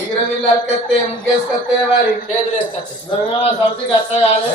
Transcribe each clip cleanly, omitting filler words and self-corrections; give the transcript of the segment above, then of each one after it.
ఈరవిల్లకత్తే ముగ్గేసుకత్తే మరి సౌతికి అత్త కాదు.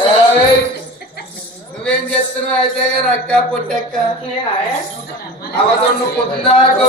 నువ్వేం చేస్తున్నావు అయితే రక్క పొట్టెక్క అవతొన్ను పొద్దుదాకా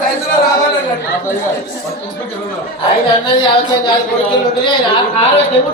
సైజులో రావాలన్నట్టు ఆయన అన్నది అవసరం కాదు. కొడుకులు ఉంటే ఆరోగ్యం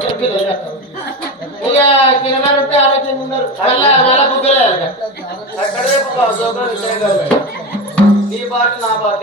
ఇక కిరణాలు ఉంటే ఆరోగ్యంగా ఉన్నారు. మళ్ళా బుగ్గలే నీ బాట నా బాట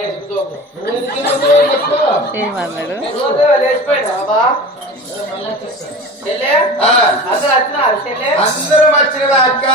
అందరం వచ్చినవా అక్క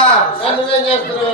నువ్వేం చేస్తున్నావు?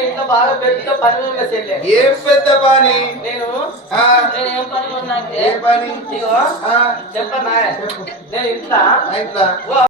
ఇంట్లో బాగా పెద్ద పని ఉందా చెల్లె? ఏం పెద్ద పని? నేను ఏం పని ఉన్నా ఏ పని చెప్పన్నా నేను ఇంట్లో